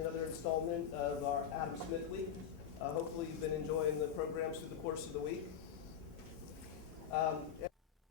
another installment of our Adam Smith Week. Hopefully you've been enjoying the programs through the course of the week.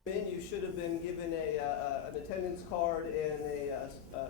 You should have been given an attendance card and a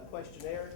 questionnaire.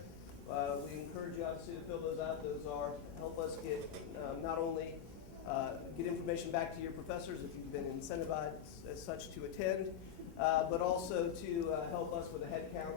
We encourage you obviously to fill those out. Those help us get not only get information back to your professors if you've been incentivized as such to attend, but also to help us with a head count.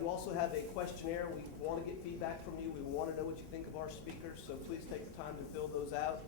You also have a questionnaire. We want to get feedback from you. We want to know what you think of our speakers, so please take the time to fill those out.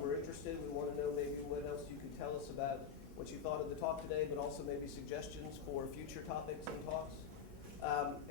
We're interested. We want to know maybe what else you could tell us about what you thought of the talk today, but also maybe suggestions for future topics and talks.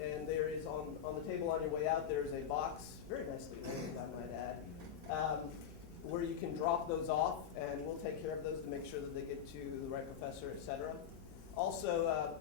And there is on the table on your way out, there's a box, very nicely labeled, I might add, where you can drop those off, and we'll take care of those to make sure that they get to the right professor, etc. Also,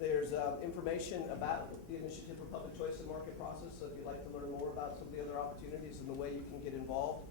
there's information about the Initiative for Public Choice and Market Process, so if you'd like to learn more about some of the other opportunities and the way you can get involved,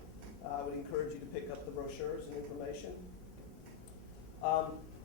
I would encourage you to pick up the brochures and information.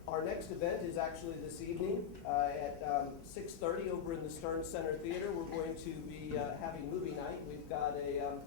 Our next event is actually this evening at 6:30 over in the Stern Center Theater. We're going to be having movie night. We've got a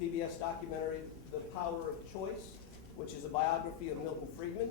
PBS documentary, The Power of Choice, which is a biography of Milton Friedman.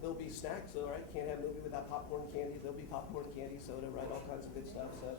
There'll be snacks, all right? Can't have a movie without popcorn candy. There'll be popcorn, candy, soda, right? All kinds of good stuff. So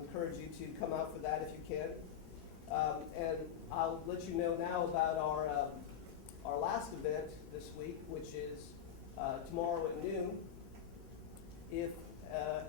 encourage you to come out for that if you can. And I'll let you know now about our last event this week, which is tomorrow at noon. If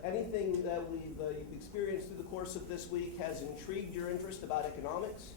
anything that you've experienced through the course of this week has intrigued your interest about economics,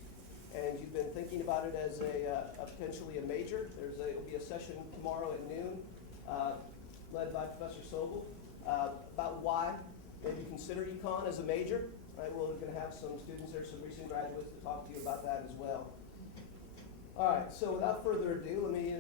and you've been thinking about it as potentially a major, there'll be a session tomorrow at noon led by Professor Sobel about why maybe consider econ as a major. Right? We're going to have some students there, some recent graduates to talk to you about that as well. All right, so without further ado, let me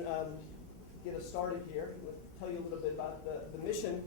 get us started here. I'll tell you a little bit about the mission.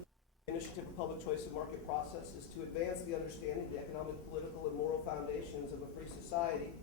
The Initiative for Public Choice and Market Process is to advance the understanding of the economic, political, and moral foundations of a free society.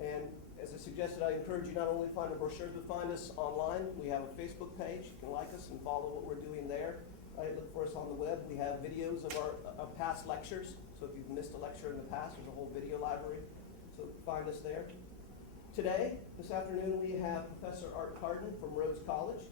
And as I suggested, I encourage you not only to find a brochure, but find us online. We have a Facebook page. You can like us and follow what we're doing there. Right, look for us on the web. We have videos of our past lectures. So if you've missed a lecture in the past, there's a whole video library. So find us there. Today, this afternoon, we have Professor Art Carden from Rhodes College.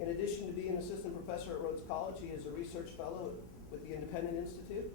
In addition to being an assistant professor at Rhodes College, he is a research fellow with the Independent Institute.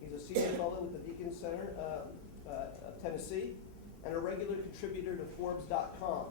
He's a senior fellow with the Beacon Center of Tennessee, and a regular contributor to Forbes.com.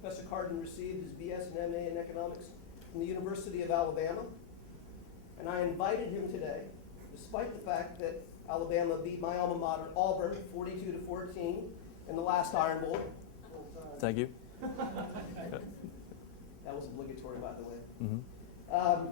Professor Carden received his BS and MA in economics from the University of Alabama, and I invited him today, despite the fact that Alabama beat my alma mater, Auburn, 42-14 in the last Iron Bowl. Thank you. That was obligatory, by the way. Mm-hmm.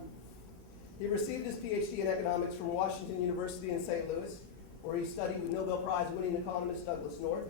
He received his PhD in economics from Washington University in St. Louis, where he studied with Nobel Prize-winning economist Douglas North.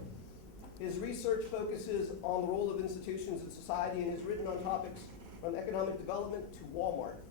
His research focuses on the role of institutions in society and is written on topics from economic development to Walmart.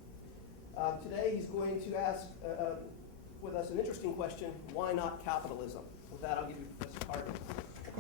Today he's going to ask with us an interesting question: why not capitalism? With that, I'll give you Professor Carden.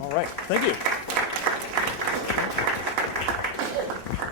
All right, thank you.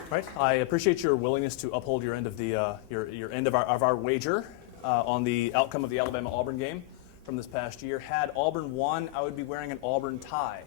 Right, I appreciate your willingness to uphold your end of the your end of our wager on the outcome of the Alabama-Auburn game from this past year. Had Auburn won, I would be wearing an Auburn tie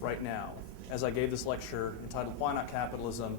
right now as I gave this lecture entitled "Why Not Capitalism,"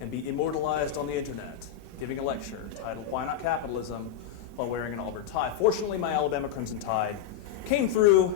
and be immortalized on the internet, giving a lecture titled "Why Not Capitalism" while wearing an Auburn tie. Fortunately, my Alabama Crimson Tide came through,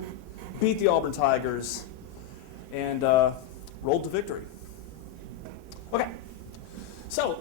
beat the Auburn Tigers, and rolled to victory. Okay. So,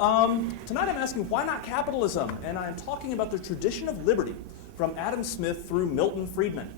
tonight I'm asking, why not capitalism? And I'm talking about the tradition of liberty from Adam Smith through Milton Friedman.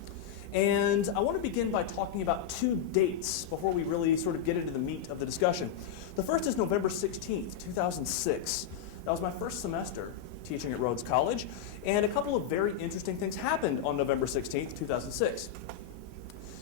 And I want to begin by talking about two dates before we really sort of get into the meat of the discussion. The first is November 16th, 2006. That was my first semester teaching at Rhodes College, and a couple of very interesting things happened on November 16th, 2006.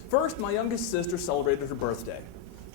First, my youngest sister celebrated her birthday.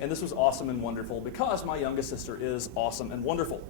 And this was awesome and wonderful because my youngest sister is awesome and wonderful.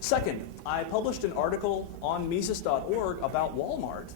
Second, I published an article on Mises.org about Walmart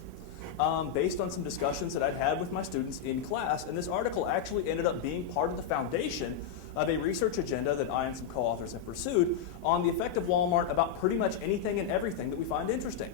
based on some discussions that I'd had with my students in class. And this article actually ended up being part of the foundation of a research agenda that I and some co-authors have pursued on the effect of Walmart about pretty much anything and everything that we find interesting.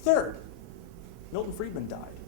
Third, Milton Friedman died.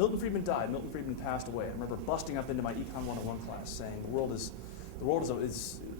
Milton Friedman died. Milton Friedman passed away. I remember busting up into my Econ 101 class saying the world is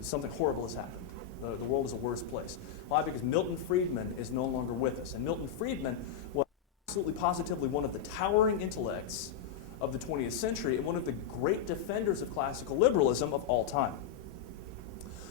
something horrible has happened. The world is a worse place. Why? Because Milton Friedman is no longer with us. And Milton Friedman was absolutely positively one of the towering intellects of the 20th century and one of the great defenders of classical liberalism of all time.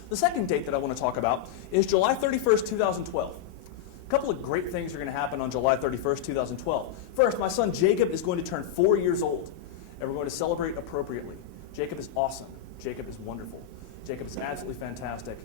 The second date that I want to talk about is July 31st, 2012. A couple of great things are going to happen on July 31st, 2012. First, my son Jacob is going to turn 4 years old, and we're going to celebrate appropriately. Jacob is awesome. Jacob is wonderful. Jacob is absolutely fantastic.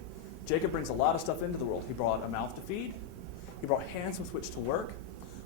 Jacob brings a lot of stuff into the world. He brought a mouth to feed. He brought hands with which to work.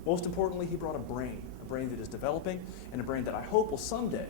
Most importantly, he brought a brain that is developing, and a brain that I hope will someday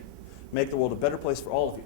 make the world a better place for all of you.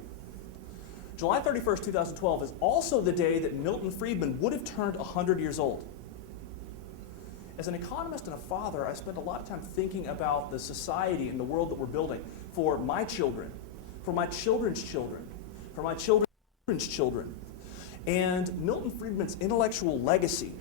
July 31st, 2012 is also the day that Milton Friedman would have turned 100 years old. As an economist and a father, I spend a lot of time thinking about the society and the world that we're building for my children, for my children's children, for my children's children. And Milton Friedman's intellectual legacy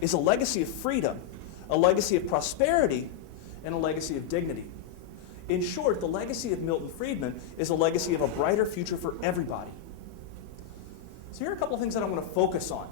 is a legacy of freedom, a legacy of prosperity, and a legacy of dignity. In short, the legacy of Milton Friedman is a legacy of a brighter future for everybody. So here are a couple of things that I want to focus on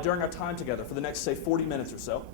during our time together for the next, say, 40 minutes or so.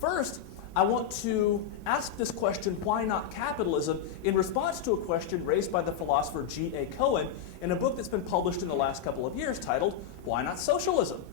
First, I want to ask this question, why not capitalism, in response to a question raised by the philosopher G.A. Cohen in a book that's been published in the last couple of years titled, Why Not Socialism?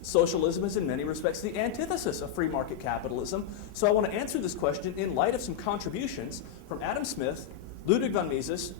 Socialism is in many respects the antithesis of free market capitalism, so I want to answer this question in light of some contributions from Adam Smith, Ludwig von Mises,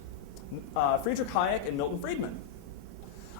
Friedrich Hayek, and Milton Friedman.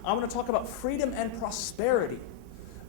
I want to talk about freedom and prosperity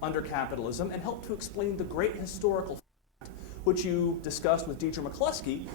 under capitalism and help to explain the great historical fact which you discussed with Deidre McCluskey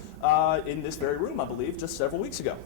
in this very room, I believe, just several weeks ago.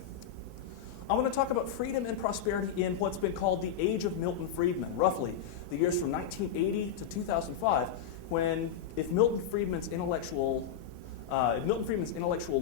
I want to talk about freedom and prosperity in what's been called the Age of Milton Friedman, roughly the years from 1980 to 2005, when if Milton Friedman's intellectual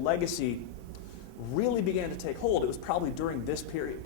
legacy really began to take hold, it was probably during this period.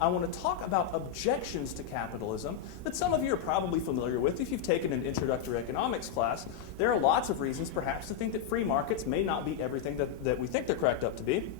I want to talk about objections to capitalism that some of you are probably familiar with if you've taken an introductory economics class. There are lots of reasons, perhaps, to think that free markets may not be everything that we think they're cracked up to be.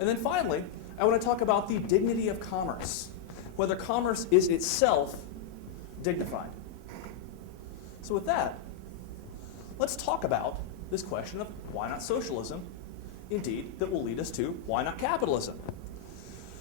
And then finally, I want to talk about the dignity of commerce, whether commerce is itself dignified. So with that, let's talk about this question of why not socialism, indeed, that will lead us to why not capitalism.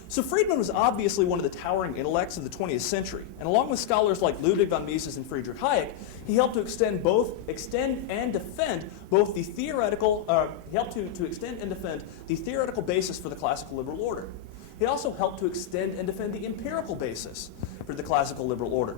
So Friedman was obviously one of the towering intellects of the 20th century, and along with scholars like Ludwig von Mises and Friedrich Hayek, he helped to extend and defend both the theoretical, the theoretical basis for the classical liberal order. He also helped to extend and defend the empirical basis for the classical liberal order.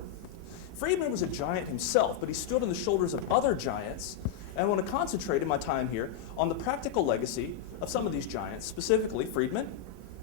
Friedman was a giant himself, but he stood on the shoulders of other giants, and I want to concentrate in my time here on the practical legacy of some of these giants, specifically Friedman,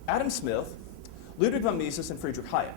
Adam Smith, Ludwig von Mises, and Friedrich Hayek.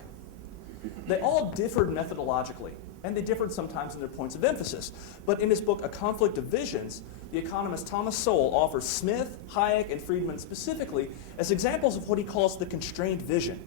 They all differed methodologically, and they differed sometimes in their points of emphasis. But in his book, A Conflict of Visions, the economist Thomas Sowell offers Smith, Hayek, and Friedman specifically as examples of what he calls the constrained vision.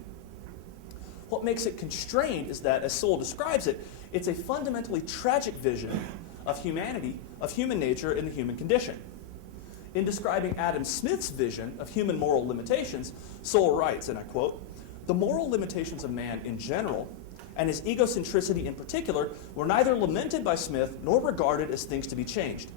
What makes it constrained is that, as Sowell describes it, it's a fundamentally tragic vision of humanity, of human nature, and the human condition. In describing Adam Smith's vision of human moral limitations, Sowell writes, and I quote, "The moral limitations of man in general, and his egocentricity in particular, were neither lamented by Smith nor regarded as things to be changed.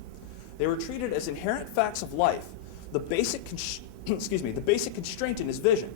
They were treated as inherent facts of life, the basic constraint in his vision.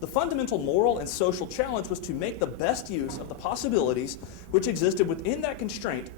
The fundamental moral and social challenge was to make the best use of the possibilities which existed within that constraint,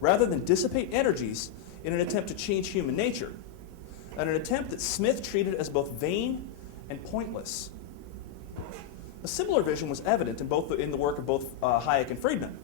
rather than dissipate energies in an attempt to change human nature, and an attempt that Smith treated as both vain and pointless." A similar vision was evident in the work of both Hayek and Friedman.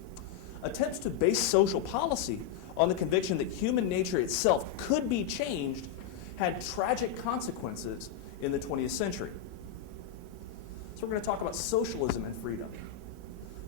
Attempts to base social policy on the conviction that human nature itself could be changed had tragic consequences in the 20th century. So we're going to talk about socialism and freedom.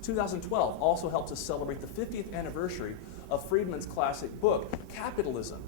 2012 also helps us celebrate the 50th anniversary of Friedman's classic book, Capitalism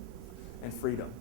and Freedom.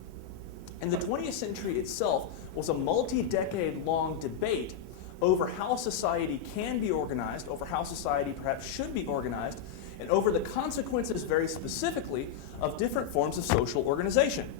And the 20th century itself was a multi-decade-long debate over how society can be organized, over how society perhaps should be organized, and over the consequences, very specifically, of different forms of social organization.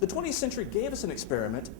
The 20th century gave us an experiment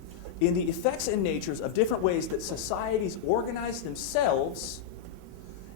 in the effects and natures of different ways that societies organize themselves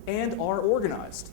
and are organized.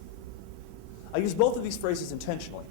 I use both of these phrases intentionally.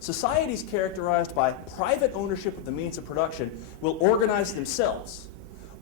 Societies characterized by private ownership of the means of production will organize themselves,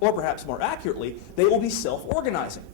or perhaps more accurately, they will be self-organizing.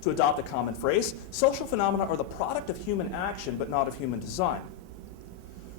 To adopt a common phrase, social phenomena are the product of human action, but not of human design.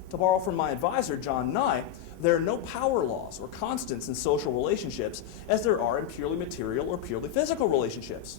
To borrow from my advisor, John Nye, there are no power laws or constants in social relationships as there are in purely material or purely physical relationships.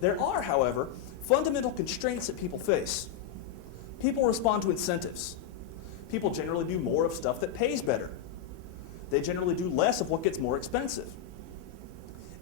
There are, however, fundamental constraints that people face. People respond to incentives. People generally do more of stuff that pays better. They generally do less of what gets more expensive.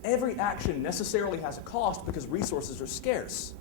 Every action necessarily has a cost because resources are scarce.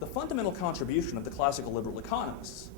The fundamental contribution of the classical liberal economists,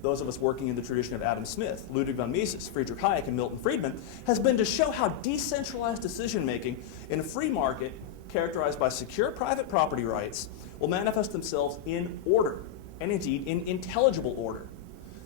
those of us working in the tradition of Adam Smith, Ludwig von Mises, Friedrich Hayek, and Milton Friedman, has been to show how decentralized decision-making in a free market characterized by secure private property rights will manifest themselves in order, and indeed in intelligible order.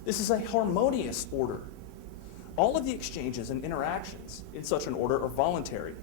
This is a harmonious order. All of the exchanges and interactions in such an order are voluntary.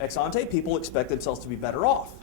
Ex ante, people expect themselves to be better off.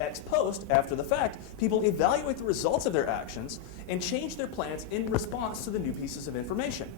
Ex post, after the fact, people evaluate the results of their actions and change their plans in response to the new pieces of information.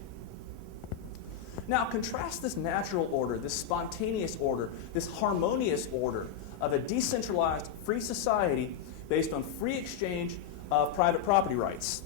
Now, contrast this natural order, this spontaneous order, this harmonious order of a decentralized free society based on free exchange of private property rights.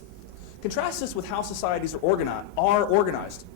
Contrast this with how societies are organized.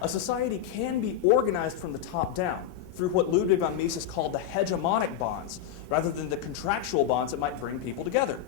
A society can be organized from the top down through what Ludwig von Mises called the hegemonic bonds, rather than the contractual bonds that might bring people together.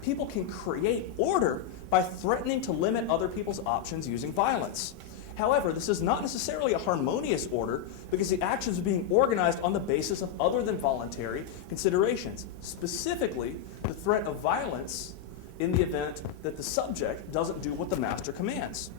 People can create order by threatening to limit other people's options using violence. However, this is not necessarily a harmonious order because the actions are being organized on the basis of other than voluntary considerations, specifically the threat of violence in the event that the subject doesn't do what the master commands.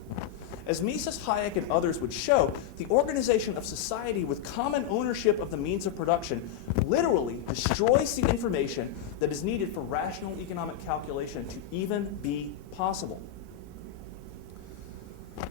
As Mises, Hayek, and others would show, the organization of society with common ownership of the means of production literally destroys the information that is needed for rational economic calculation to even be possible.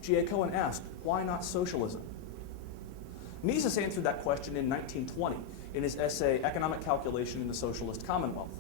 G.A. Cohen asked, why not socialism? Mises answered that question in 1920 in his essay, Economic Calculation in the Socialist Commonwealth.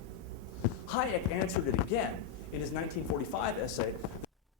Hayek answered it again in his 1945 essay,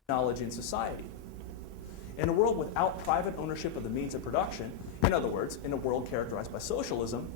Knowledge in Society. In a world without private ownership of the means of production, in other words, in a world characterized by socialism,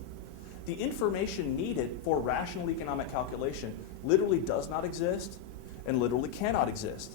the information needed for rational economic calculation literally does not exist and literally cannot exist.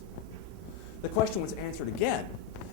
The question was answered again,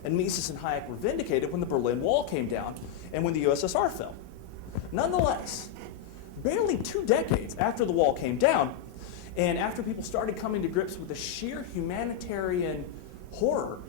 and Mises and Hayek were vindicated when the Berlin Wall came down and when the USSR fell. Nonetheless, barely 2 decades after the wall came down, and after people started coming to grips with the sheer humanitarian horror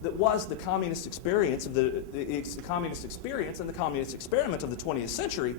that was the communist experience of the communist experience and the communist experiment of the 20th century,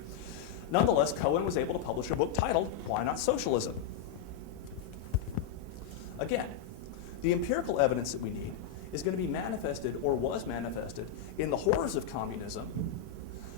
nonetheless, Cohen was able to publish a book titled, Why Not Socialism? Again, the empirical evidence that we need is going to be manifested, or was manifested, in the horrors of communism.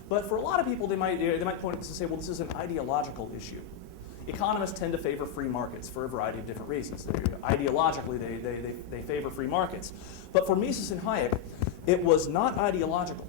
But for a lot of people, they might point at this and say, well, this is an ideological issue. Economists tend to favor free markets for a variety of different reasons. Ideologically, they favor free markets. But for Mises and Hayek, it was not ideological.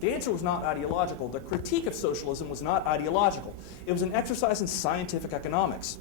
The answer was not ideological. The critique of socialism was not ideological. It was an exercise in scientific economics.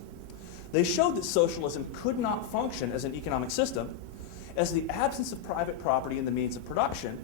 They showed that socialism could not function as an economic system, as the absence of private property in the means of production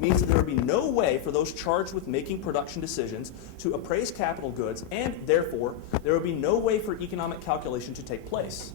means that there would be no way for those charged with making production decisions to appraise capital goods, and therefore, there would be no way for economic calculation to take place.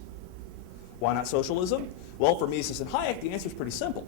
Why not socialism? Well, for Mises and Hayek, the answer is pretty simple.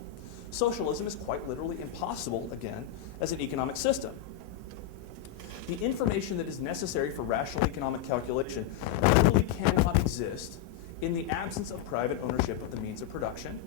Socialism is quite literally impossible, again, as an economic system. The information that is necessary for rational economic calculation literally cannot exist in the absence of private ownership of the means of production,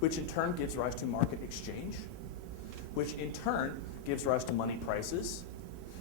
which in turn gives rise to market exchange, which in turn gives rise to money prices,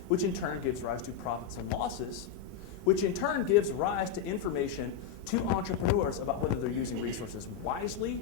which in turn gives rise to profits and losses, which in turn gives rise to information to entrepreneurs about whether they're using resources wisely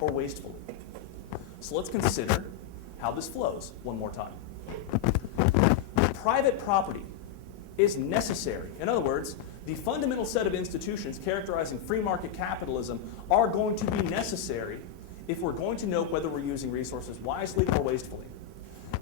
or wastefully. So let's consider how this flows one more time. Private property is necessary. In other words, the fundamental set of institutions characterizing free market capitalism are going to be necessary if we're going to know whether we're using resources wisely or wastefully.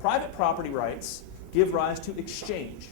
Private property rights give rise to exchange.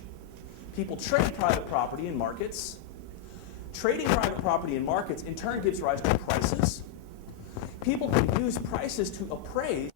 People trade private property in markets. Trading private property in markets in turn gives rise to prices. People can use prices to appraise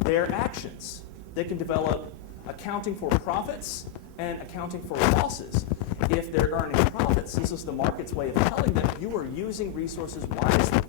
their actions. They can develop accounting for profits and accounting for losses. If they're earning profits, this is the market's way of telling them you are using resources wisely.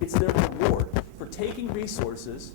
It's their reward for taking resources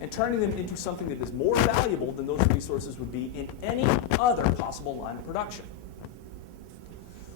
and turning them into something that is more valuable than those resources would be in any other possible line of production.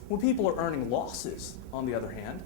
When people are earning losses, on the other hand,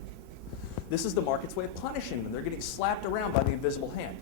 this is the market's way of punishing them. They're getting slapped around by the invisible hand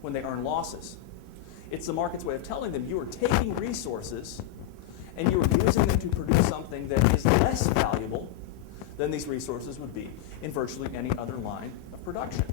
when they earn losses. It's the market's way of telling them you are taking resources and you are using them to produce something that is less valuable than these resources would be in virtually any other line of production.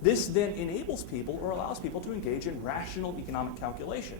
This then enables people or allows people to engage in rational economic calculation.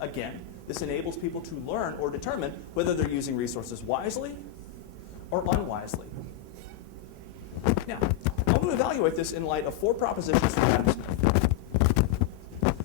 Again, this enables people to learn or determine whether they're using resources wisely or unwisely. Now, I'm going to evaluate this in light of 4 propositions from Adam Smith.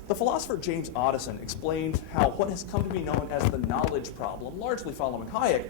The philosopher James Addison explained how what has come to be known as the knowledge problem, largely following Hayek,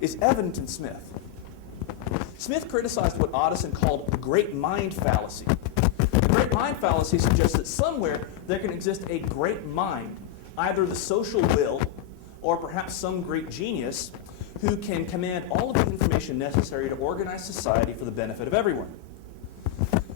is evident in Smith. Smith criticized what Addison called the great mind fallacy. The great mind fallacy suggests that somewhere there can exist a great mind, either the social will or perhaps some great genius who can command all of the information necessary to organize society for the benefit of everyone.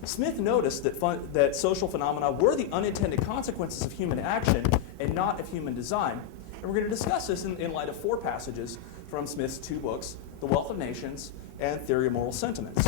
Smith noticed that social phenomena were the unintended consequences of human action and not of human design. And we're going to discuss this in light of 4 passages from Smith's 2 books, The Wealth of Nations and Theory of Moral Sentiments.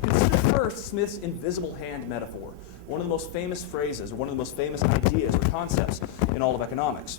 Consider first Smith's invisible hand metaphor, one of the most famous phrases or one of the most famous ideas or concepts in all of economics.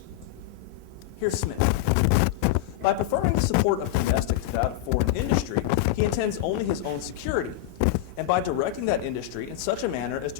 Here's Smith. By preferring the support of domestic to that of foreign industry, he intends only his own security. And by directing that industry in such a manner as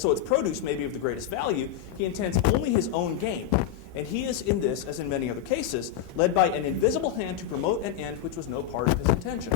so its produce may be of the greatest value, he intends only his own gain. And he is in this, as in many other cases, led by an invisible hand to promote an end which was no part of his intention.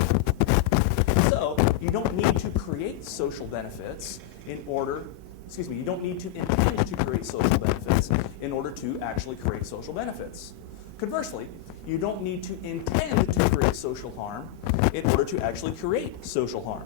So, you don't need to create social benefits you don't need to intend to create social benefits in order to actually create social benefits. Conversely, you don't need to intend to create social harm in order to actually create social harm.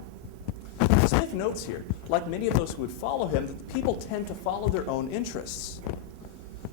Smith notes here, like many of those who would follow him, that people tend to follow their own interests.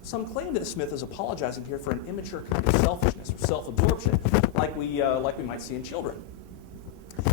Some claim that Smith is apologizing here for an immature kind of selfishness or self-absorption, like we might see in children.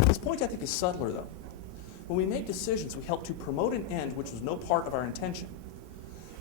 His point, I think, is subtler, though. When we make decisions, we help to promote an end which was no part of our intention.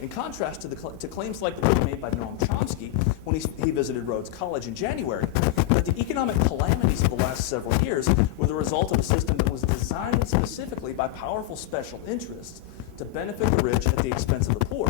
In contrast to claims like the one made by Noam Chomsky when he visited Rhodes College in January, that the economic calamities of the last several years were the result of a system that was designed specifically by powerful special interests to benefit the rich at the expense of the poor,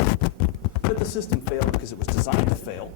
that the system failed because it was designed to fail.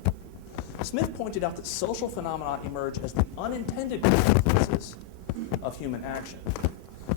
Smith pointed out that social phenomena emerge as the unintended consequences of human action.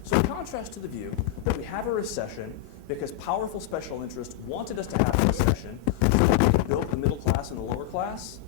So in contrast to the view that we have a recession because powerful special interests wanted us to have a recession so that we could build the middle class and the lower class,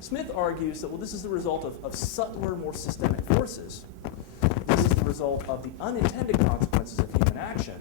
Smith argues that, well, this is the result of subtler, more systemic forces. This is the result of the unintended consequences of human action,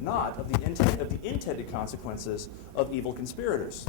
not of the intended consequences of evil conspirators.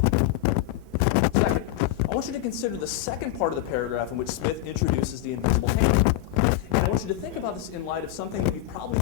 Second, I want you to consider the second part of the paragraph in which Smith introduces the invisible hand. And I want you to think about this in light of something that you've probably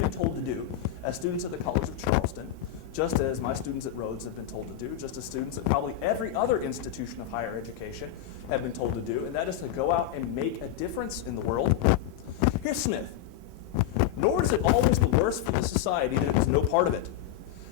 been told to do as students at the College of Charleston, just as my students at Rhodes have been told to do, just as students at probably every other institution of higher education have been told to do, and that is to go out and make a difference in the world. Here's Smith. Nor is it always the worse for the society that it is no part of it.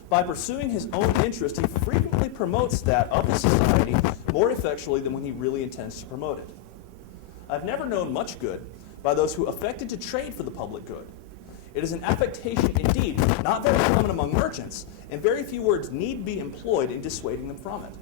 By pursuing his own interest, he frequently promotes that of the society more effectually than when he really intends to promote it. I've never known much good by those who affected to trade for the public good. It is an affectation indeed, not very common among merchants, and very few words need be employed in dissuading them from it.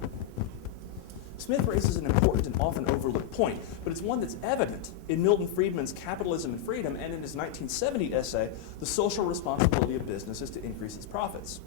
Smith raises an important and often overlooked point, but it's one that's evident in Milton Friedman's Capitalism and Freedom and in his 1970 essay, The Social Responsibility of Business is to Increase Its Profits.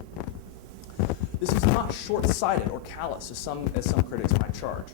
This is not short-sighted or callous, as some critics might charge,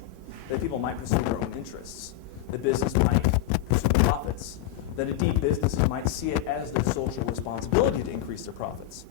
that people might pursue their own interests, that business might pursue profits, that indeed businesses might see it as their social responsibility to increase their profits.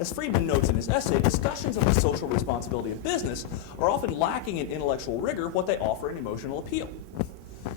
As Friedman notes in his essay, discussions of the social responsibility of business are often lacking in intellectual rigor what they offer in emotional appeal.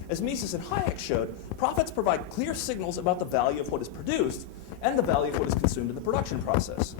As Mises and Hayek showed, profits provide clear signals about the value of what is produced and the value of what is consumed in the production process.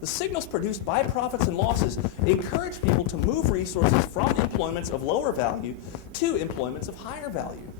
The signals produced by profits and losses encourage people to move resources from employments of lower value to employments of higher value.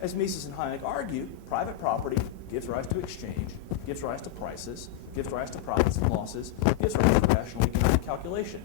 As Mises and Hayek argue, private property gives rise to exchange, gives rise to prices, gives rise to profits and losses, gives rise to rational economic calculation.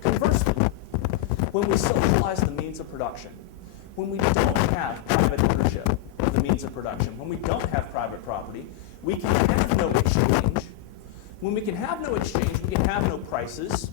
Conversely, when we socialize the means of production, when we don't have private ownership of the means of production, when we don't have private property, we can have no exchange. When we can have no exchange, we can have no prices.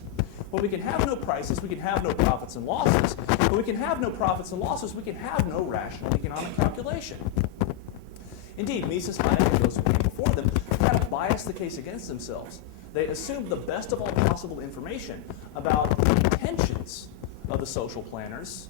When we can have no prices, we can have no profits and losses. When we can have no profits and losses, we can have no rational economic calculation. Indeed, Mises, Hayek, and those who came before them kind of biased the case against themselves. They assumed the best of all possible information about the intentions of the social planners,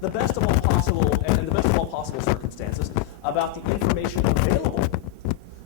the best of all possible circumstances about the information available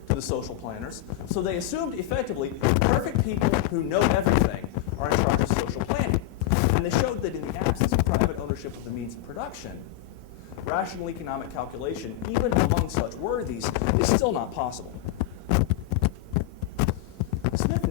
to the social planners. So they assumed effectively perfect people who know everything are in charge of social planning. And they showed that in the absence of private ownership of the means of production, rational economic calculation, even among such worthies, is still not possible. Smith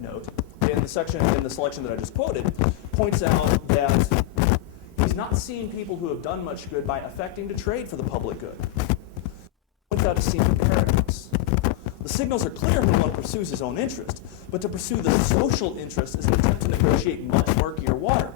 note, in the selection that I just quoted, points out that he's not seeing people who have done much good by affecting to trade for the public good. Points out a seeming paradox. The signals are clear when one pursues his own interest, but to pursue the social interest is an attempt to negotiate much murkier water.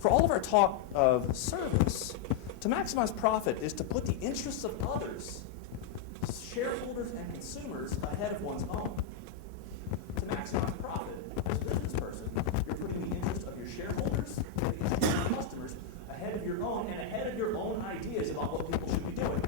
For all of our talk of service, to maximize profit is to put the interests of others, shareholders and consumers, ahead of one's own. To maximize profit, as a business person, you're putting the interest of your shareholders and the interest of your customers ahead of your own and ahead of your own ideas about what people should be doing.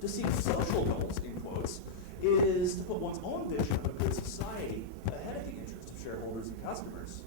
To seek social goals, in quotes, is to put one's own vision of a good society ahead of the interest of shareholders and customers.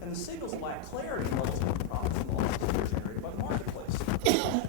And the signals lack clarity relative to profits and losses that are generated by the marketplace.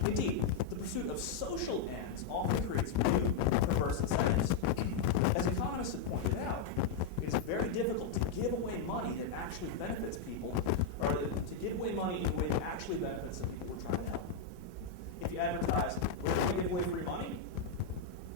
Indeed, the pursuit of social ends often creates new, perverse incentives. As economists have pointed out, it's very difficult to give away money that actually benefits people, or to give away money in a way that actually benefits the people we're trying to help. If you advertise, we're going to give away free money,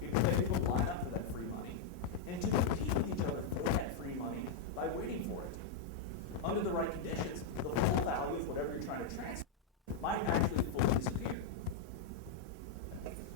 you expect people to line up for that free money, and to compete with each other for that free money by waiting for it. Under the right conditions, the full value of whatever you're trying to transfer might actually fully disappear.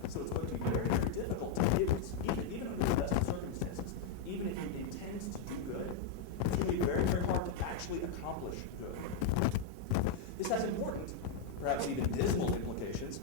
So it's going to be very, very difficult to give, even under the best of circumstances, even if you intend to do good, it's going to be very, very hard to actually accomplish good. This has important, perhaps even dismal implications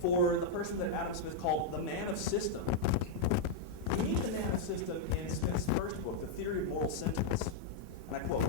for the person that Adam Smith called the man of system. We meet the man of system in Smith's first book, The Theory of Moral Sentiments. And I quote,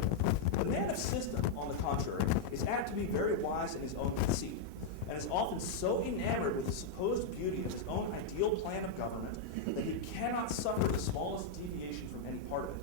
"The man of system, on the contrary, is apt to be very wise in his own conceit, and is often so enamored with the supposed beauty of his own ideal plan of government that he cannot suffer the smallest deviation from any part of it.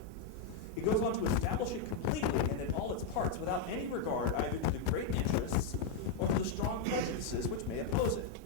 He goes on to establish it completely and in all its parts without any regard either to the great interests or to the strong prejudices which may oppose it.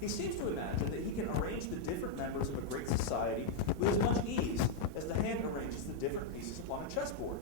He seems to imagine that he can arrange the different members of a great society with as much ease as the hand arranges the different pieces upon a chessboard.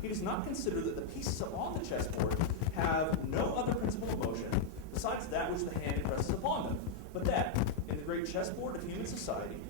He does not consider that the pieces upon the chessboard have no other principle of motion besides that which the hand impresses upon them, but that, in the great chessboard of human society,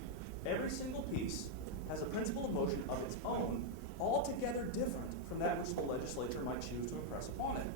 every single piece has a principle of motion of its own, altogether different from that which the legislature might choose to impress upon it.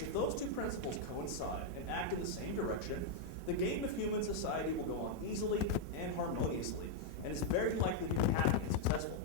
If those two principles coincide and act in the same direction, the game of human society will go on easily and harmoniously, and is very likely to be happy and successful.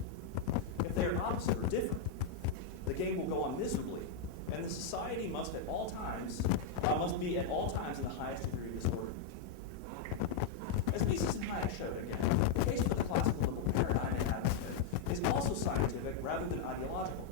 If they are opposite or different, the game will go on miserably, and the society must be at all times in the highest degree of disorder." As Mises and Hayek showed again, the case for the classical liberal paradigm in Adam Smith is also scientific rather than ideological.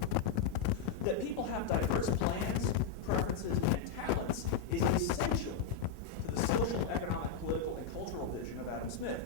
That people have diverse plans, preferences, and talents is essential to the social, economic, political, and cultural vision of Adam Smith.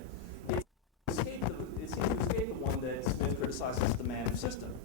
It seems to escape the one that Smith criticizes as the man of system.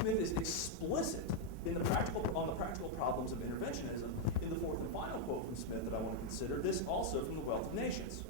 Smith is explicit on the practical problems of interventionism in to the fourth and final quote from Smith that I want to consider, this also from The Wealth of Nations.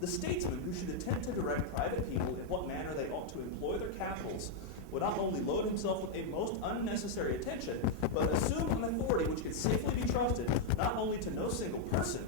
The statesman who should attempt to direct private people in what manner they ought to employ their capitals would not only load himself with a most unnecessary attention, but assume an authority which could safely be trusted not only to no single person,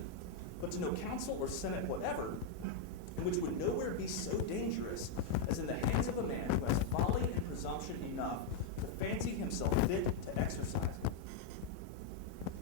but to no council or senate whatever, and which would nowhere be so dangerous as in the hands of a man who has folly and presumption enough to fancy himself fit to exercise it.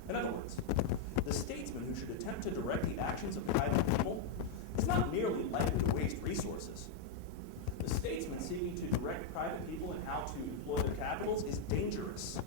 In other words, the statesman who should attempt to direct the actions of private people is not merely likely to waste resources. The statesman seeking to direct private people in how to employ their capitals is dangerous.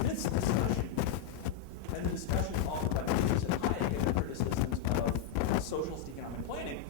Smith's discussion, and the discussion offered by Rhodes and Hayek in their criticisms of socialist economic planning,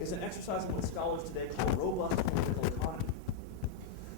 is an exercise in what scholars today call robust political economy.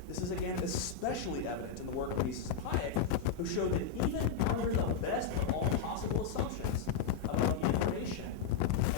This is again especially evident in the work of Mises and Hayek, who showed that even under the best of all possible assumptions about the information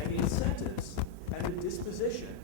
and the incentives and the disposition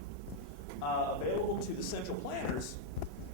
available to the central planners,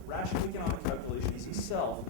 rational economic calculation is itself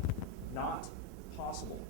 not possible.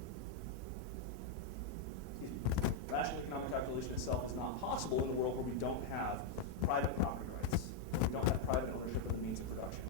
Rational economic calculation itself is not possible in a world where we don't have private property rights, we don't have private ownership of the means of production.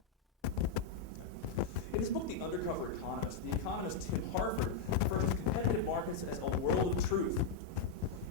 In his book, The Undercover Economist, the economist Tim Harford refers to competitive markets as a world of truth.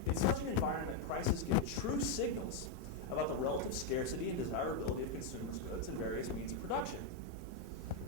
In such an environment, prices give true signals about the relative scarcity and desirability of consumers' goods and various means of production.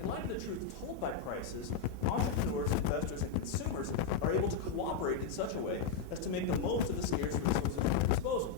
In light of the truth told by prices, entrepreneurs, investors, and consumers are able to cooperate in such a way as to make the most of the scarce resources at their disposal.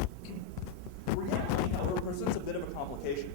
Reality, however, presents a bit of a complication.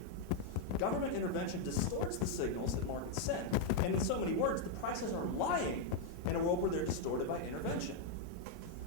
Government intervention distorts the signals that markets send, and in so many words, the prices are lying in a world where they're distorted by intervention.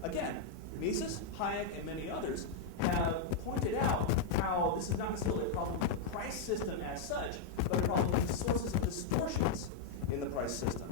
Again, Mises, Hayek, and many others have pointed out how this is not necessarily a problem with the price system as such, but a problem with the sources of distortions in the price system.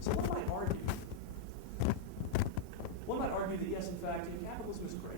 So one might argue that yes, in fact, capitalism is great.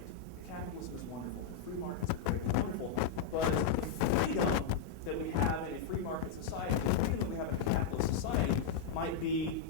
Capitalism is wonderful. Free markets are great and wonderful. But the freedom that we have in a free market society, the freedom that we have in a capitalist society, might be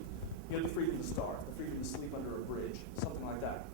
the freedom to starve, the freedom to sleep under a bridge, something like that.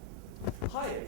Hayek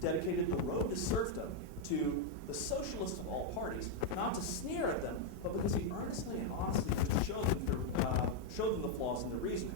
dedicated the road to serfdom to the socialists of all parties, not to sneer at them, but because he earnestly and honestly showed them the flaws in their reasoning.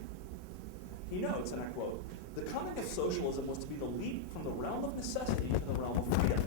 He notes, and I quote, "The coming of socialism was to be the leap from the realm of necessity to the realm of freedom."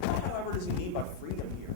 What, however, does he mean by freedom here?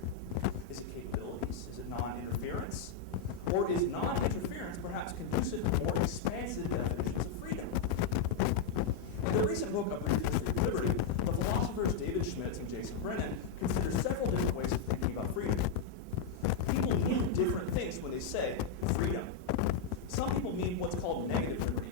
Is it capabilities? Is it non-interference? Or is non-interference perhaps conducive to more expansive definitions of freedom? In the recent book, A Brief History of Liberty, the philosophers David Schmitz and Jason Brennan consider several different ways of thinking about freedom. People mean different things when they say freedom. Some people mean what's called negative liberty.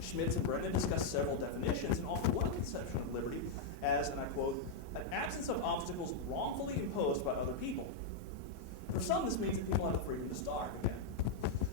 Schmitz and Brennan discuss several definitions and offer one conception of liberty as, and I quote, "an absence of obstacles wrongfully imposed by other people." For some, this means that people have the freedom to starve again.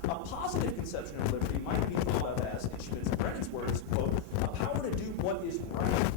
A positive conception of liberty might be thought of as, in Schmitz and Brennan's words, quote, "a power to do what is right."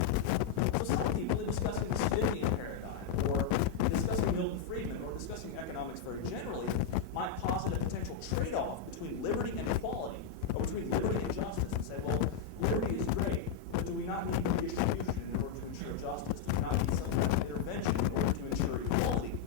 So some people, in discussing the Smithian paradigm, or in discussing Milton Friedman, or discussing economics very generally, might posit a potential trade-off between liberty and equality, or between liberty and justice, and say, well, liberty is great, but do we not need redistribution in order to ensure justice? Do we not need some kind of intervention in order to ensure equality?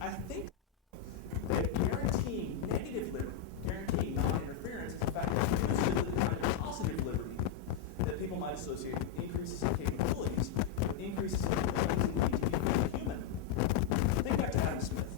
I think that guaranteeing negative liberty, guaranteeing non-interference, is in fact conducive to the kind of positive liberty that people might associate with increases in capabilities, with increases in the ability to be human. Think back to Adam Smith.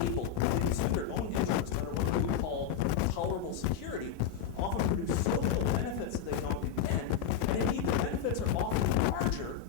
People who pursue their own interests under what we would call tolerable security often produce social benefits that they don't intend, and indeed the benefits are often larger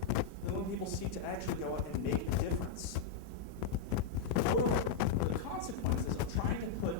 than when people seek to actually go out and make a difference. Moreover, the consequences of trying to put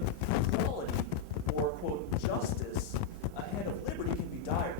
equality or, quote, justice ahead of liberty can be dire.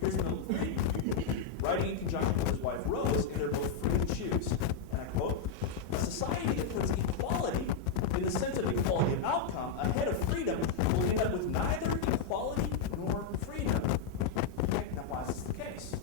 Here's Milton Friedman, writing in conjunction with his wife Rhodes in their book Free to Choose. And I quote, "A society that puts equality in the sense of equality of outcome ahead of freedom will end up with neither equality nor freedom." Okay, now why is this the case?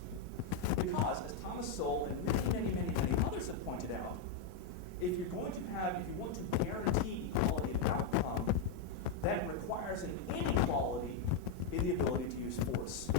Because, as Thomas Sowell and many others have pointed out, if you want to guarantee equality of outcome, that the ability to use force.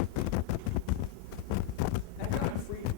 Economic freedom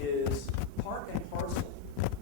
is part and parcel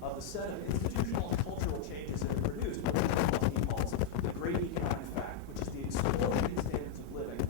of the set of institutional and cultural changes that have produced what Chomsky calls the great economic fact, which is the explosion in standards of living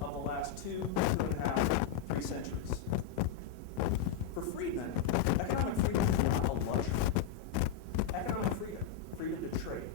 of the last 2.5, 3 centuries. For Friedman, economic freedom is not a luxury. Economic freedom, freedom to trade,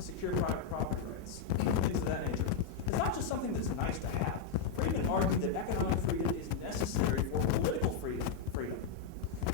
secure private property rights, things of that nature, is not just something that's nice to have. Friedman argued that economic freedom is necessary for political freedom.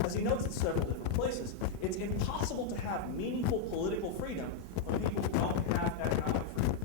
As he notes in several different places, it's impossible to have meaningful political freedom when people don't have economic freedom.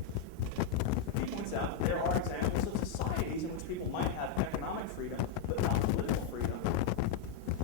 He points out that there are examples of societies in which people might have economic freedom, but not political freedom.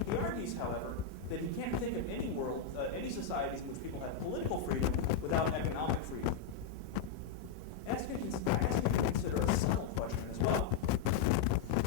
He argues, however, that he can't think of any societies in which people have political freedom without economic freedom. And that's going to consider a subtle question as well.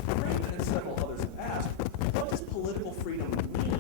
Friedman and several others have asked, what does political freedom mean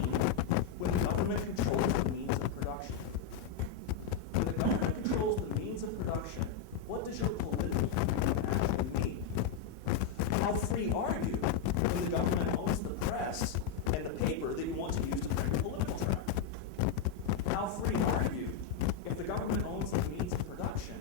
when the government controls the means of production? When the government controls the means of production, what does your political freedom actually mean? How free are you when the government owns the press and the paper that you want to use to print your political tract? How free are you if the government owns the means of production,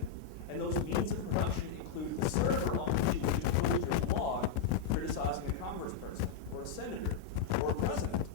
and those means of production include the server on which you use to post your blog criticizing a congressperson or a senator or a president?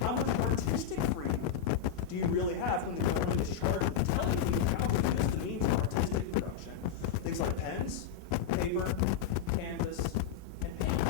How much artistic freedom do you really have when the government is charged with telling you how to use the means of artistic production? Things like pens, paper, canvas, and paint.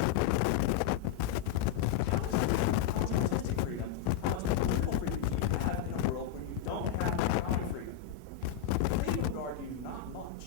How much artistic freedom, how much political freedom do you have in a world where you don't have economic freedom? Friedman would argue not much.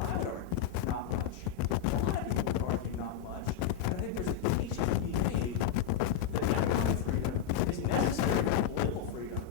I would argue not much. A lot of people would argue not much. And I think there's a case to be made that economic freedom is necessary for political freedom.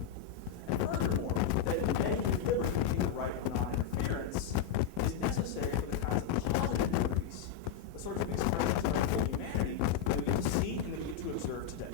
And furthermore, that negative liberty, being the right of non-interference, is necessary for the kinds of positive liberties, the sorts of expressions of our humanity that we get to see and that we get to observe today.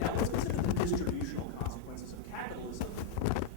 Now, let's consider the distributional consequences of capitalism.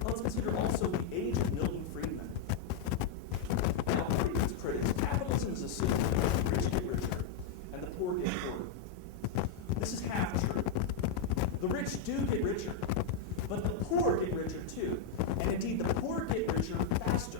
Let's consider also the Age of Milton Friedman. Now, Friedman's critics, capitalism is assumed that the rich get richer and the poor get poorer. This is half true. The rich do get richer, but the poor get richer too. And indeed, the poor get richer faster.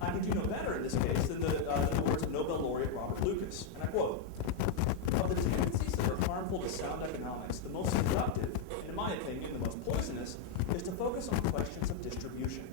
I can do no better in this case than the words of Nobel laureate Robert Lucas. And I quote, "Of the tendencies that are harmful to sound economics, the most seductive, and in my opinion, the most poisonous, is to focus on questions of distribution.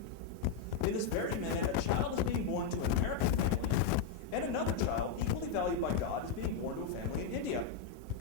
In this very minute, a child is being born to an American family, and another child, equally valued by God, is being born to a family in India.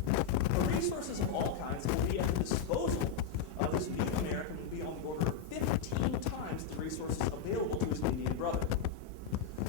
The resources of all kinds that will be at the disposal of this new American will be on the order of 15 times the resources available to his Indian brother.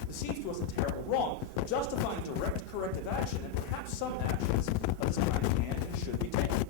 This seems to us a terrible wrong, justifying direct corrective action, and perhaps some actions of this kind can and should be taken.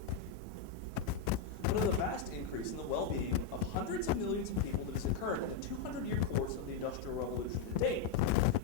But of the vast increase in the well-being of hundreds of millions of people that has occurred in the 200-year course of the Industrial Revolution to date,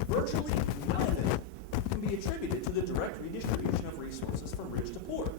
virtually none of it can be attributed to the direct redistribution of resources from rich to poor.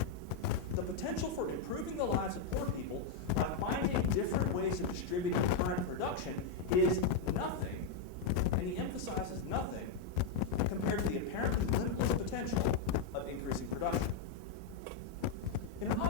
The potential for improving the lives of poor people by finding different ways of distributing current production is nothing, and he emphasizes nothing, compared to the apparently limitless potential of increasing production." In an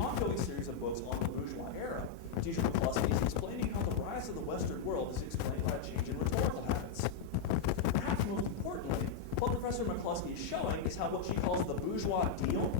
ongoing series of books on the bourgeois era, teacher McCluskey is explaining how the rise of the Western world is explained by a change in rhetorical habits. Perhaps most importantly, what Professor McCluskey is showing is how what she calls the bourgeois deal,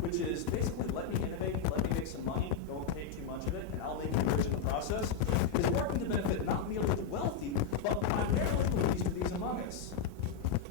which is basically let me innovate, let me make some money, don't pay too much of it, and I'll make you rich in the process, is working to benefit not merely the wealthy, but primarily the least of these among us.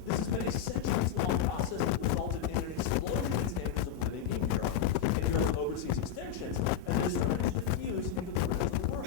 This has been a centuries-long process that resulted in an explosion in standards of living in Europe, and Europe's overseas extensions, and it is starting to diffuse into the rest of the world.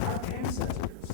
Our ancestors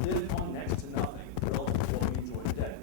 lived on next to nothing relative to what we enjoy today.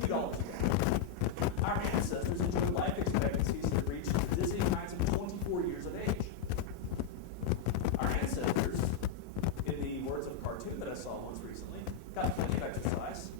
$2 a day. Our ancestors enjoyed life expectancies that reached the dizzying heights of 24 years of age. Our ancestors, in the words of a cartoon that I saw once recently, got plenty of exercise,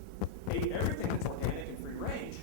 ate everything that's organic and free range,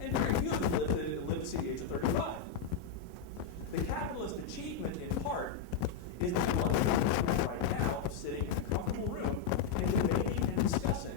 and very few of them lived to see the age of 35. The capitalist achievement, in part, is the luxury right now of sitting in a comfortable room and debating and discussing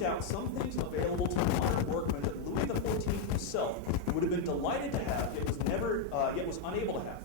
doubt some things available to modern workmen that Louis XIV himself would have been delighted to have, yet was unable to have.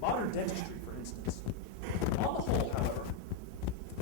Modern dentistry, for instance. On the whole, however,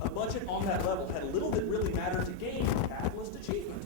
a budget on that level had little that really mattered to gain from capitalist achievement.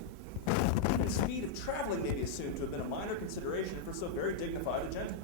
Even speed of traveling may be assumed to have been a minor consideration for so very dignified a gentleman.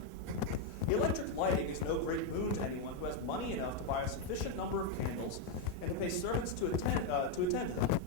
Electric lighting is no great boon to anyone who has money enough to buy a sufficient number of candles and to pay servants to attend to them.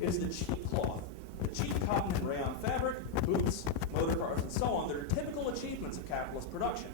It is the cheap cloth, the cheap cotton and rayon fabric, boots, motor cars, and so on that are typical achievements of capitalist production,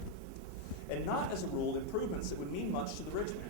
and not, as a rule, improvements that would mean much to the rich man.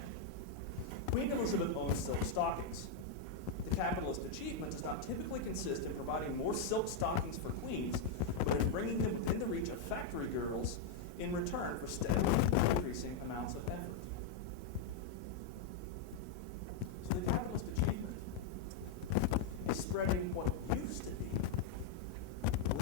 Queen Elizabeth owned silk stockings. The capitalist achievement does not typically consist in providing more silk stockings for queens, but in bringing them within the reach of factory girls in return for steadily increasing amounts of effort. So the capitalist achievement is spreading what used to be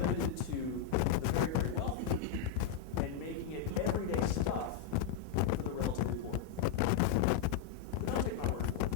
limited to the very, very wealthy and making it everyday stuff for the relatively poor. But don't take my word for it.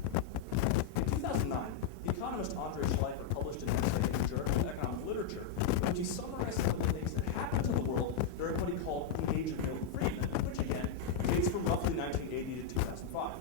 In 2009, the economist Andre Schleifer published an essay in the Journal of Economic Literature in which he summarized some of the things that happened to the world during what he called the Age of Milton Friedman, which again dates from roughly 1980 to 2005.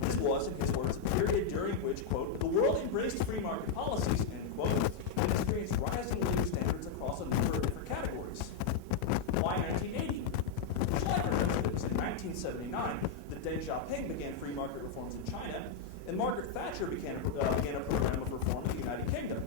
This was, in his words, a period during which, quote, the world embraced free market policies, end quote, and experienced rising living standards across a number of different categories. Why 1980? Schleifer notes that it was in 1979 that Deng Xiaoping began free market reforms in China, and Margaret Thatcher began a program of reform in the United Kingdom.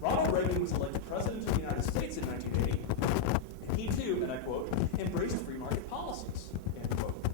Ronald Reagan was elected president of the United States in 1980, and he too, and I quote, embraced free market policies, end quote.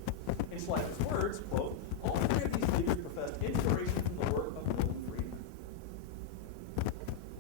In Schleifer's words, quote, all three of these leaders professed inspiration from the work of Milton Friedman.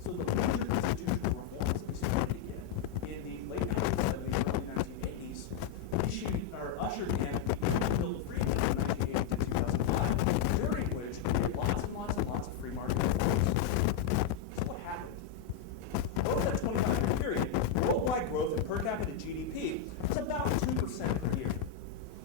So the major institutional reforms that we started to get in the late 1970s, early 1980s, ushered in Milton Friedman from 1980 to 2005, during which we had lots and lots and lots of free market reforms. So what happened? Over that 25-year period, worldwide growth in per capita GDP was about 2% per year.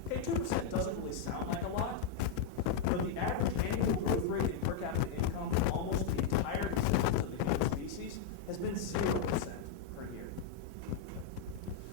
Okay, 2% doesn't really sound like a lot, but the average annual growth rate in per capita income for almost the entire existence of the human species has been 0% per year.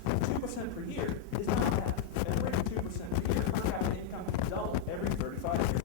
2% per year is not bad. At the rate of 2% per year, per capita income can double every 35 years.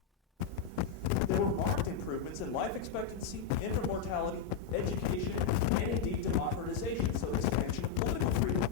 There were marked improvements in life expectancy, infant mortality, education, and indeed democratization, so expansion of political freedom.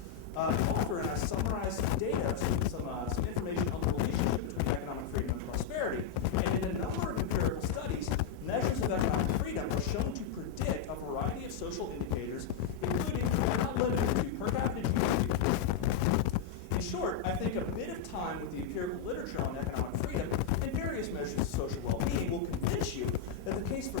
The author and I summarized some data, some information on the relationship between economic freedom and prosperity, and in a number of empirical studies, measures of economic freedom are shown to predict a variety of social indicators, including, but not limited to, per capita GDP. In short, I think a bit of time with the empirical literature on economic freedom and various measures of social well-being will convince you that the case for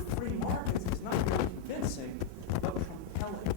free markets is not merely convincing, but compelling.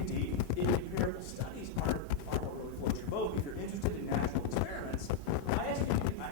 Indeed, if empirical studies aren't what really floats your boat, if you're interested in natural experiments, I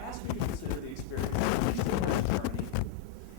ask you to consider the experience of East and West Germany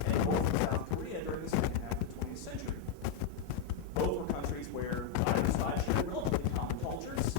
and both of South Korea during the second half of the 20th century. Both were countries where either side shared relatively common cultures,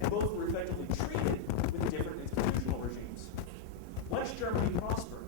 and both were effectively treated with different institutional regimes. West Germany prospered.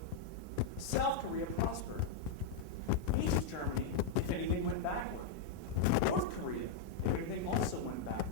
South Korea prospered. East Germany, if anything, went backward. North Korea, if anything, also went backward.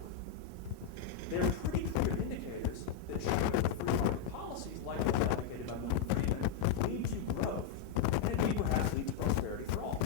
There are pretty clear indicators that show that free market policies, like those advocated by Milton Friedman, lead to growth, and indeed perhaps lead to prosperity for all.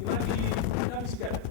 You might be skeptical.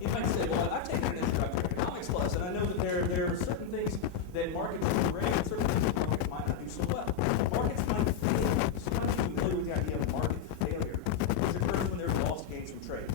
You might say, well, I've taken an introductory economics class, and I know that there are certain things that markets do great and certain things that markets might not do so well. Markets might fail. So I'm familiar with the idea of market failure, which occurs when there's lost gains from trade.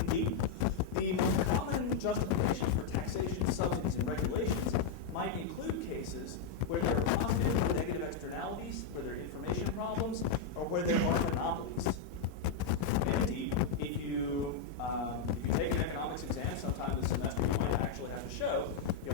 Indeed, the most common justification for taxation, subsidies, and regulations might include cases where there are positive or negative externalities, where there are information problems, or where there are monopolies. And indeed, if you take an economics exam sometime this semester, you might actually have to show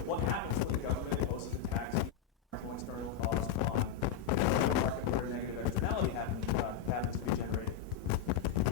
what happens when the government imposes a tax on marginal external cost on a market where a negative externality happens to be generated.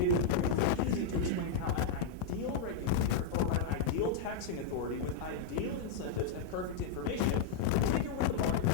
It is very easy to explain how an ideal regulator or an ideal taxing authority with ideal incentives and perfect information would tinker with the market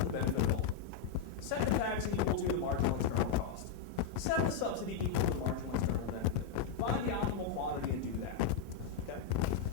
Set the tax equal to the marginal external cost. Set the subsidy equal to the marginal external benefit. Find the optimal quantity and do that. Okay?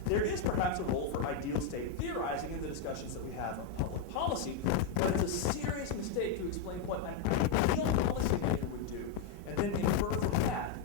There is perhaps a role for ideal state theorizing in the discussions that we have on public policy, but it's a serious mistake to explain what an ideal policymaker would do, and then infer from that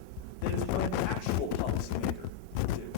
it's what an actual policymaker would do.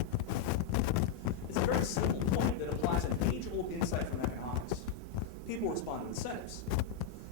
It's a very simple point that applies an age-old insight from economics. People respond to incentives.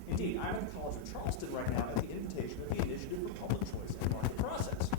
Indeed, I'm at the College of Charleston right now at the invitation of the Initiative for Public Choice and Market Process.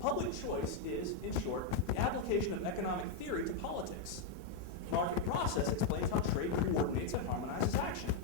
Public choice is, in short, the application of economic theory to politics. Market process explains how trade coordinates and harmonizes action.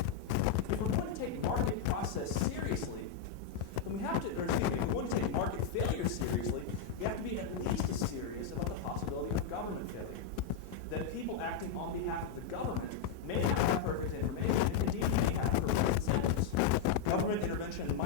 If we're going to take market process seriously, then we have to, or excuse me, if we're going to take market failure seriously, we have to be at least as serious about the possibility of government failure. That people acting on behalf of the government may have perfect information, and indeed may have perfect incentives. Government intervention in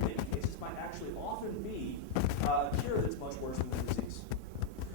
many cases might actually often be a cure that's much worse than the disease.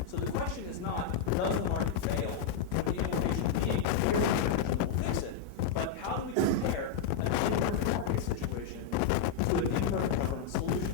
So the question is not, does the market fail, or the implication being, here's the intervention that will fix it, but how do we compare an imperfect market situation to an imperfect government solution?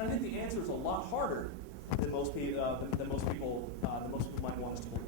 And I think the answer is a lot harder than most people might want us to believe.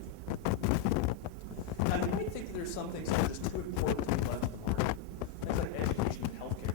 Now, you might think that there's some things that are just too important to be left to the market. Things like education and healthcare.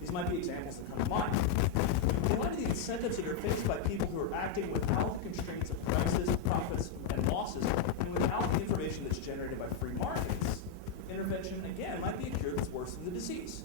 These might be examples that come to mind. In light of the incentives that are faced by people who are acting without the constraints of prices, profits, and losses, and without the information that's generated by free markets, intervention, again, might be a cure that's worse than the disease.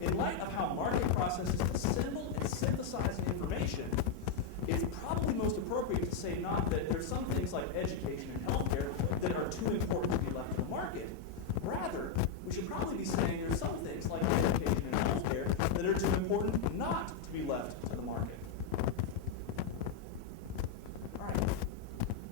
In light of how market processes assemble and synthesize information, it's probably most appropriate to say not that there's some things like education and healthcare that are too important to be left to the market. Rather, we should probably be saying there's some things like education and healthcare that are too important not to be left to the market. All right.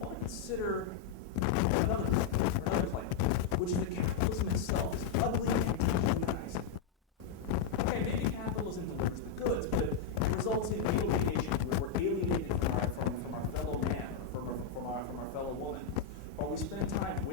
I want to consider another claim, which is that capitalism itself is ugly and dehumanizing. Okay, maybe capitalism delivers the goods, but it results in alienation, where we're alienated from our fellow man, or from our fellow woman, or we spend time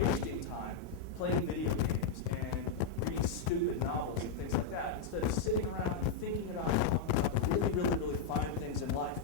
wasting time playing video games and reading stupid novels and things like that, instead of sitting around and thinking about the really fine things in life.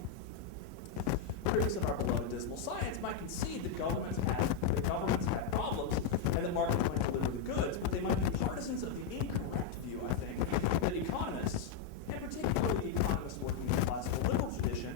Critics of our beloved dismal science might concede that governments have problems and the market might deliver the goods, but they might be partisans of the incorrect view, I think, that economists, and particularly economists working in the classical liberal tradition,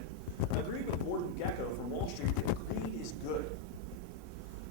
agree with Gordon Gekko from Wall Street that greed is good.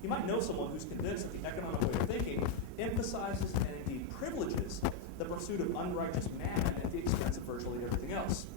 You might know someone who's convinced that the economic way of thinking emphasizes and indeed privileges the pursuit of unrighteous mammon at the expense of virtually everything else.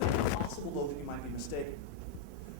It's possible, though, that you might be mistaken.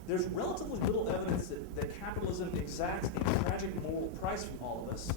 There's relatively little evidence that capitalism exacts a tragic moral price from all of us,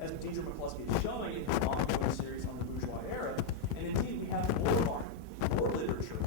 as Deidre McCluskey is showing in her ongoing series on the bourgeois era, and indeed we have more art, more literature,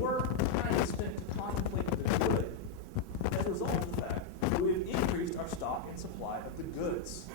more time spent to contemplate the good as a result of the fact that we've increased our stock and supply of the goods.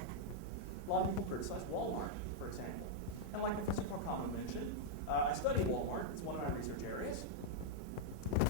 A lot of people criticize Walmart, for example. And like Professor Carden mentioned, I study Walmart. It's one of my research areas.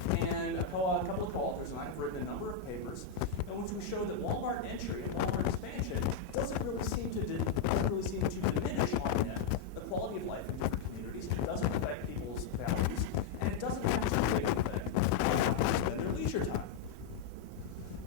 And a couple of co-authors and I have written a number of papers in which we show that Walmart entry and Walmart expansion doesn't really seem to diminish on net the quality of life in different communities. It doesn't affect people's values, and it doesn't actually affect how people spend their leisure time.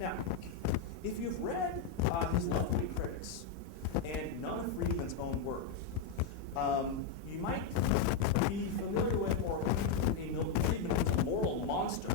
Now, if you've read his lovely critics and none of Friedman's own work, you might be familiar with or a Milton Friedman was a moral monster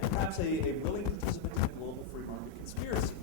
and perhaps a willing participant in a global free market conspiracy.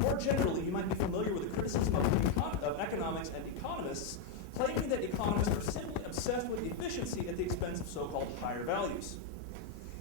More generally, you might be familiar with the criticism of economics and economists claiming that economists are simply obsessed with efficiency at the expense of so-called higher values.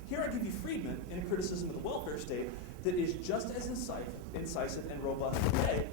Here I give you Friedman in a criticism of the welfare state that is just as incisive and robust today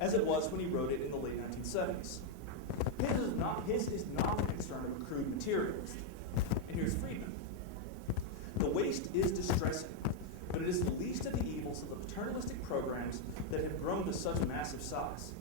as it was when he wrote it in the late 1970s. His is not the concern of a crude materialist. And here's Friedman. The waste is distressing, but it is the least of the evils of the paternalistic programs that have grown to such massive size.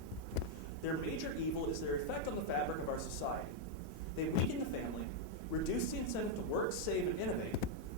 Their major evil is their effect on the fabric of our society. They weaken the family, reduce the incentive to work, save, and innovate,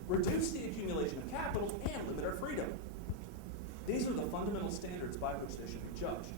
reduce the accumulation of capital, and limit our freedom. These are the fundamental standards by which they should be judged.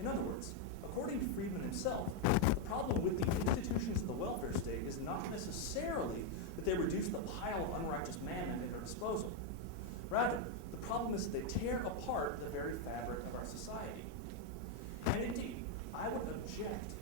In other words, according to Friedman himself, the problem with the institutions of the welfare state is not necessarily that they reduce the pile of unrighteous mammon at their disposal. Rather, the problem is that they tear apart the very fabric of our society. And indeed, I would object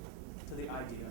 to the idea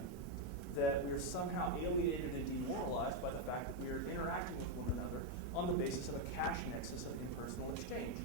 that we are somehow alienated and demoralized by the fact that we are interacting with one another on the basis of a cash nexus of impersonal exchange.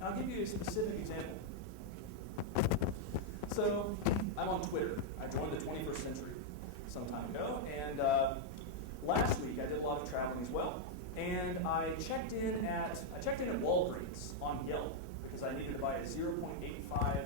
And I'll give you a specific example. So, I'm on Twitter. I joined the 21st century some time ago, and last week I did a lot of traveling as well. And I checked in at Walgreens on Yelp because I needed to buy a 0.85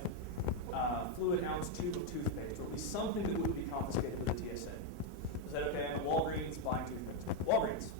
fluid ounce tube of toothpaste, or at least something that wouldn't be confiscated with the TSA. I said, okay, I'm at Walgreens buying toothpaste. Walgreens,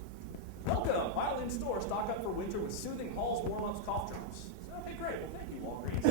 welcome, while in store, stock up for winter with soothing halls, warm-ups, cough drops. I said, okay, great, well, thank you, Walgreens.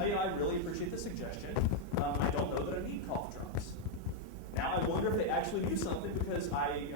I really appreciate the suggestion. I don't know that I need cough drops. Now, I wonder if they actually do something, because I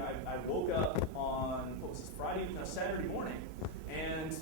woke up on, Saturday morning, and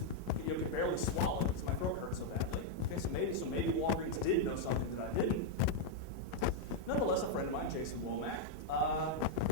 could barely swallow because my throat hurt so badly. Okay, so maybe Walgreens did know something that I didn't. Nonetheless, a friend of mine, Jason Womack,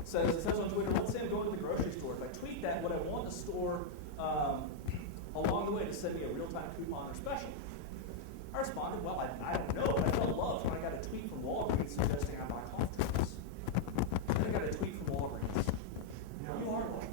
says on Twitter, let's say I'm going to the grocery store. If I tweet that, would I want the store along the way to send me a real-time coupon or special? I responded, well, I don't know, but I felt loved when I got a tweet from Walgreens suggesting I buy cough drops. Then I got a tweet from Walgreens. You are loved.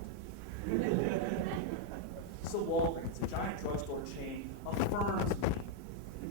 So Walgreens, a giant drugstore chain, affirms me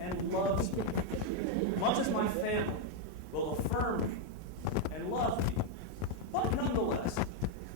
and loves me, much as my family will affirm me and love me. But nonetheless,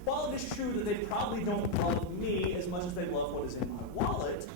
while it is true that they probably don't love me as much as they love what is in my wallet,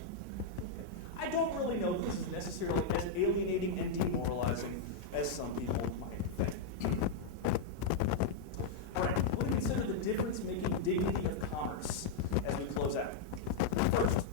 I don't really know that this is necessarily as alienating and demoralizing as some people might think. All right, we'll consider the difference-making dignity of commerce as we close out. First,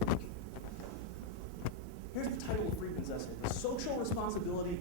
here's the title of Friedman's essay. The social responsibility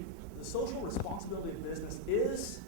of business is,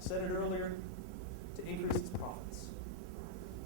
I said it earlier, to increase its profits.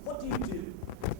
What do you do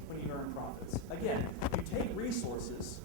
when you earn profits? Again, you take resources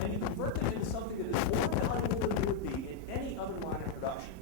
and you convert them into something that is more valuable than it would be in any other line of production.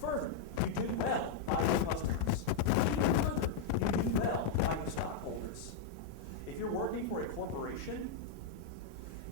Further, you do well by your customers. Even further, you do well by your stockholders. If you're working for a corporation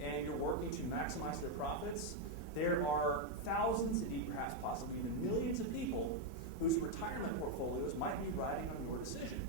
and you're working to maximize their profits, there are thousands, indeed perhaps possibly even millions of people whose retirement portfolios might be riding on your decision.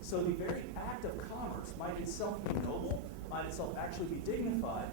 So the very act of commerce might itself be noble, might itself actually be dignified,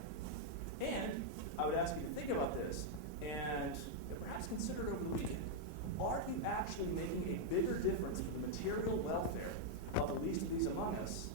and I would ask you to think about this and perhaps consider it over the weekend. Are you actually making a bigger difference for the material welfare of the least of these among us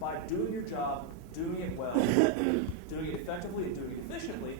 by doing your job, doing it well, doing it effectively, and doing it efficiently,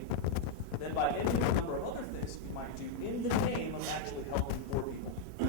than by any number of other things you might do in the name of actually helping poor people? I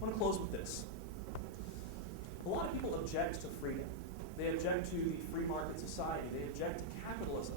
want to close with this. A lot of people object to freedom. They object to the free market society. They object to capitalism.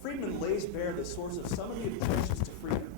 Friedman lays bare the source of some of the objections to freedom.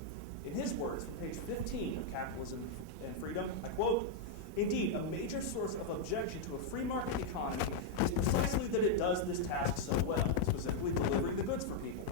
In his words, from page 15 of Capitalism and Freedom, I quote, "Indeed, a major source of objection to a free market economy is precisely that it does this task so well, specifically delivering the goods for people."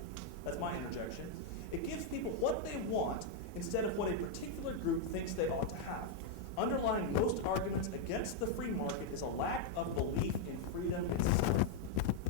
That's my interjection. It gives people what they want instead of what a particular group thinks they ought to have. Underlying most arguments against the free market is a lack of belief in freedom itself.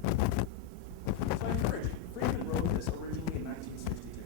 So I encourage you. Friedman wrote this originally in 1962.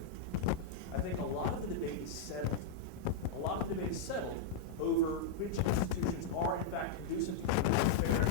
I think a lot of the debate is settled. A lot of the debate is settled over which institutions are in fact conducive to human welfare,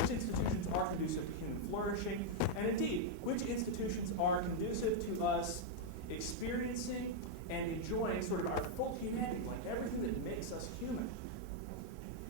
which institutions are conducive to human flourishing, and indeed, which institutions are conducive to us experiencing and enjoying sort of our full humanity, like everything that makes us human.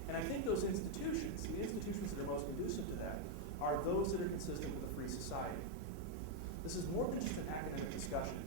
And I think those institutions, the institutions that are most conducive to that, are those that are consistent with a free society. This is more than just an academic discussion.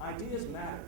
Ideas matter.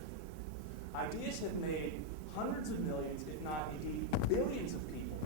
Ideas have made hundreds of millions, if not indeed billions of people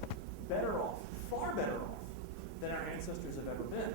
better off, far better off, than our ancestors have ever been.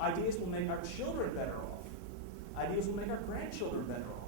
Ideas will make our children better off. Ideas will make our grandchildren better off.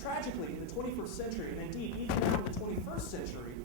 Tragically, in the 21st century, and indeed even now in the 21st century,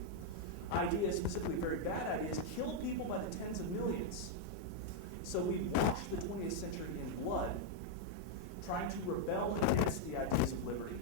ideas, specifically very bad ideas, kill people by the tens of millions. So we washed the 20th century in blood, trying to rebel against the ideas of liberty,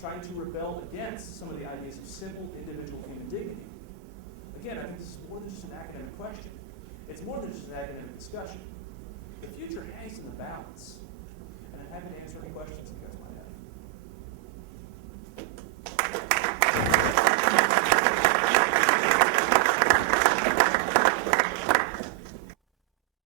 trying to rebel against some of the ideas of simple individual human dignity. Again, I think this is more than just an academic question. It's more than just an academic discussion. The future hangs in the balance. And I'm happy to answer any questions you guys might have.